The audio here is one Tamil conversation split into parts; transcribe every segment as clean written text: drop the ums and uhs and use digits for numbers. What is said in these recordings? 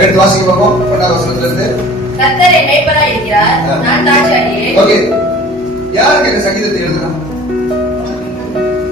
எடுத்து வாசிக்க பார்ப்போம். 1ஆம் வசனத்துல இருந்து. கர்த்தர் என் மேய்ப்பராய் இருக்கிறார், நான் தாட்சாயியே. ஓகே, யாருக்கு இந்த சங்கீதத்தை எழுதுனா?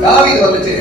தாவீது வந்துட்டு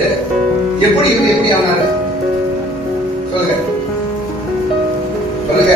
எப்படி இருந்து எப்படி ஆனாரு சொல்லுங்க, சொல்லுங்க.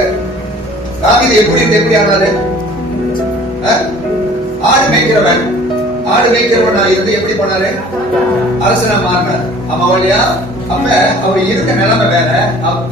தாவீது எப்படி இருந்து எப்படி ஆனாரு? ஆடு மேய்க்கிறவன், ஆடு மேய்க்கிறவனா இருந்து எப்படி பண்ணாரு? அரசனா மாறினார். ஆமா இல்லையா? அப்ப அவர் இருக்க நிலைமை வேற.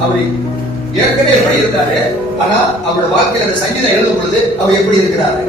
அவர் ஏற்கனவே எப்படி இருந்தாரு, ஆனா அவரோட வாழ்க்கையில அந்த சங்கீதம் எழுதும் பொழுது அவர் எப்படி இருக்கிறாரு?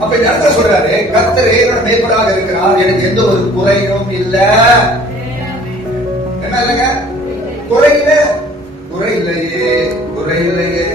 அப்ப இந்த இடத்துல சொல்றாரு, கர்த்தர் என்னோட மேய்ப்பராக இருக்கிறார், எனக்கு எந்த ஒரு குறையும் இல்ல. என்ன இல்லைங்க? குறையில குறை இல்லையே, குறை இல்லையே.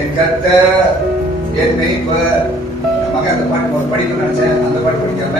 என் கர்த்தர் என் மேய்ப்பர். மகன் அந்த பாட்டு படிக்கணும்னு நினைச்சேன், அந்த பாட்டு படிக்காம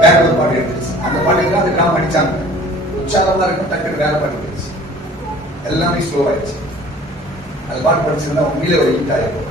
வேற ஒரு பாட்டு எடுத்துச்சு. அந்த பாட்டுக்கு அந்த டாம் அடிச்சாங்க, உற்சாகமா இருக்கும், டக்குனு வேற பாட்டு போயிடுச்சு, எல்லாமே ஸ்லோ ஆயிடுச்சு. அந்த பாட்டு படிச்சிருந்தா உண்மையில ஒரு ஹிட் ஆயிருக்கும்.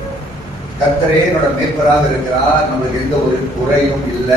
கர்த்தரே என்னோட மேய்ப்பராக இருக்கிறார், நம்மளுக்கு எந்த ஒரு குறையும் இல்ல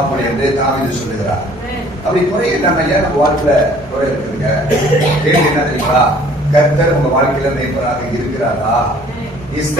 அப்படி என்று தாவீது சொல்லுகிறார். அப்படி குறை இல்லாம நம்ம வாழ்க்கையில குறை இருக்குதுங்க. கேள்வி என்ன தெரியுங்களா? கர்த்தர் உங்க வாழ்க்கையில மேய்ப்பராக இருக்கிறாரா? Is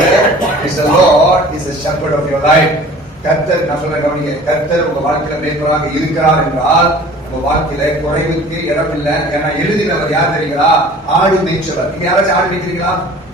the Lord is the shepherd of your life. கர்த்தர், நான் சொல்றேன் கவனிங்க, கர்த்தர் உங்க வாழ்க்கையில மேய்ப்பராக இருக்கிறார் என்றால் உங்க வாழ்க்கையில குறைவுக்கு இடம் இல்லை. ஏன்னா எழுதினவர் யார் தெரியுங்களா? ஆடு மேய்ச்சவர். நீங்க யாராச்சும் ஆடு மேய்க்கிறீங்களா?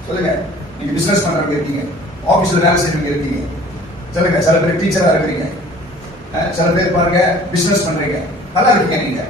சொல்லுங்க. நீங்க பிசினஸ் பண்றவங்க இருக்கீங்க, ஆபீஸ்ல வேலை செய்யறவங்க இருக்கீங்க, சொல்லுங்க. சில பேர் டீச்சரா இருக்கிறீங்க, சில பேர் பாருங்க பிசினஸ் பண்றீங்க, நல்லா இருக்கீங்க நீங்க.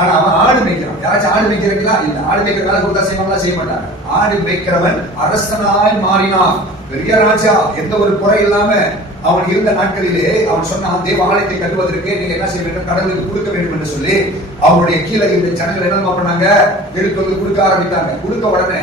ஆனா அவன் ஆடு மேய்க்கிறான். யாராச்சும் ஆடு மேய்க்கிறீங்களா? இல்ல. ஆடு மேய்க்கிற வேலை கொடுத்தா செய்வாங்களா? செய்ய மாட்டாங்க. ஆடு மேய்க்கிறவன் அரசனாய் மாறினான், பெரிய ராஜா, எந்த ஒரு குறை இல்லாம அவன் இருந்த நாட்களிலே அவன் சொன்னான், தேவ ஆலயத்தை கட்டுவதற்கு நீங்க என்ன செய்ய வேண்டும், கடவுளுக்கு கொடுக்க வேண்டும் என்று சொல்லி அவருடைய கீழே இந்த ஜனங்கள் என்ன பண்ணாங்க, நெருக்கி கொடுக்க ஆரம்பித்தாங்க. கொடுக்க உடனே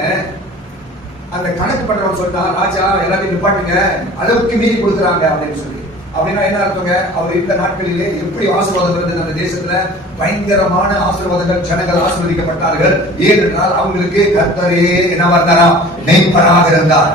அந்த கணக்கு பண்றவன் சொல்லிட்டான், ராஜா எல்லாத்தையும் நிப்பாட்டுங்க, அளவுக்கு மீறி கொடுக்குறாங்க அப்படின்னு சொல்லி. அப்படின்னா என்ன அர்த்தங்க? அவர் இந்த நாட்களிலே எப்படி ஆசீர்வாதம் இருந்தது அந்த தேசத்துல? பயங்கரமான ஆசீர்வாதங்கள், ஜனங்கள் ஆசீர்வதிக்கப்பட்டார்கள். ஏனென்றால் அவங்களுக்கு கர்த்தரே என்னவா இருந்தாரா? மேய்ப்பராக இருந்தார்.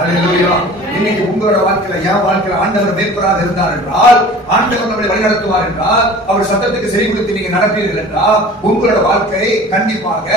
இன்னைக்கு உங்களோட வாழ்க்கையில, என் வாழ்க்கையில ஆண்டவர் மேய்ப்பராக இருந்தார் என்றால், ஆண்டவர் நம்மளை வழிநடத்துவார் என்றால், அவர் சத்தத்துக்கு செவி கொடுத்து நீங்க நடப்பீர்கள் என்றால் உங்களோட வாழ்க்கை கண்டிப்பாக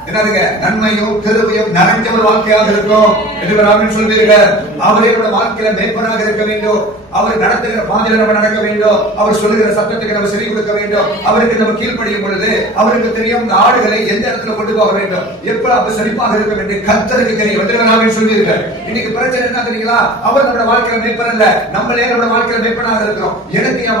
என்னதுங்க? நன்மையும் கிருபையும் நிறைஞ்ச ஒரு வாழ்க்கையாக இருக்கும் என்று சொல்வீர்கள். அவரோட வாழ்க்கையில மேய்ப்பராக இருக்க வேண்டும். அவர் நடத்துகிற பாதையில நம்ம நடக்க வேண்டும். அவர் சொல்லுகிற சத்தத்துக்கு நம்ம செவி கொடுக்க வேண்டும். அவருக்கு நம்ம கீழ்ப்படியும் பொழுது அவருக்கு தெரியும் இந்த ஆடுகளை எந்த இடத்துல கொண்டு போக வேண்டும், எப்ப செழிப்பாக இருக்க வேண்டும், கர்த்தருக்கு தெரியும் என்று சொல்வீர்கள். இன்னைக்கு பிரச்சனை என்ன தெரியுங்களா? அவர் நம்மளோட வாழ்க்கையில மேய்ப்பர் அல்ல, நம்மளே நம்மளோட வாழ்க்கையில மேய்ப்பனாக இருக்கிறோம். எனக்கு என்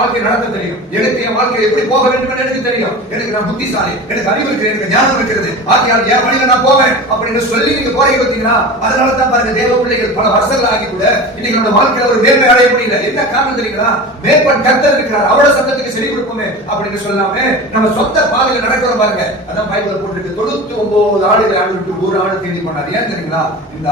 வாழ்க்கை நடத்த தெரியும், எனக்கு என் வாழ்க்கை எப்படி போக வேண்டும் என்று எனக்கு தெரியும், எனக்கு நான் புத்திசாலி, எனக்கு அறிவு இருக்கிறது, எனக்கு ஞானம் இருக்கிறது, ஆகையால் என் வழியில நான் போவேன் அப்படின்னு சொல்லி நீங்க போறீங்க பார்த்தீங்களா? அதனால தான் பாருங்க, தேவ பிள்ளைகள் பல வருஷங்கள் ஆகி கூட இன்னைக்கு நம்ம வாழ்க்கையில ஒரு மேன்மை அடைய முடியல. என்ன காரணம் தெரியுங்களா? மேய்ப்பன் கர்த்தர் இருக்கிறார், அவரோட சத்தத்துக்கு செவி கொடுப்போமே அப்படின்னு சொல்லாம நம்ம சொந்த பாதையில நடக்கிறோம் பாருங்க. அதான் பைபிள்ல போட்டுருக்கு, 99 ஆடுகளை ஆண்டு ஒரு ஆடு தேடி போனார். ஏன் தெரியுங்களா? இந்த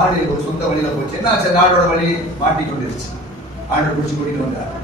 ஆடு ஒரு சொந்த வழியில போச்சு. என்ன ஆச்சு? அந்த ஆடோட வழி மாட்டிக்கொண்டிருச்சு. ஆண்டு பிடிச்சு கூட்டிட்டு வந்தார்.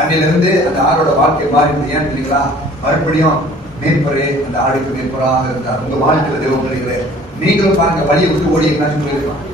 அன்னில இருந்து அந்த ஆடோட வாழ்க்கை மாறி. ஏன் தெரியுங்களா? மறுபடியும் மேய்ப்பரே அந்த ஆடுக்கு மேய்ப்பராக இருந்தார். உங்க வாழ்க்கையில தேவ பிள்ளைகளே, நீங்களும் பாருங்க, வழியை விட்டு ஓடி என்னாச்சும் போயிருக்கலாம்.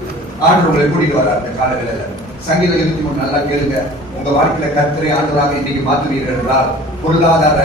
ஆண்டு உங்களை கூட்டிட்டு வரார். அந்த காலங்களில சங்கீதம் 23 நல்லா கேளுங்க. உங்க வாழ்க்கையில கர்த்தரை ஆண்டவராக இன்னைக்கு மாற்றுவீர்கள் என்றால் பொருளாதார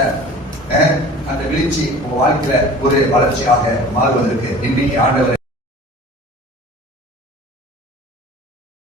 அந்த வீழ்ச்சி உங்க வாழ்க்கையில ஒரு வளர்ச்சியாக மாறுவதற்கு இன்னைக்கு ஆண்டவரை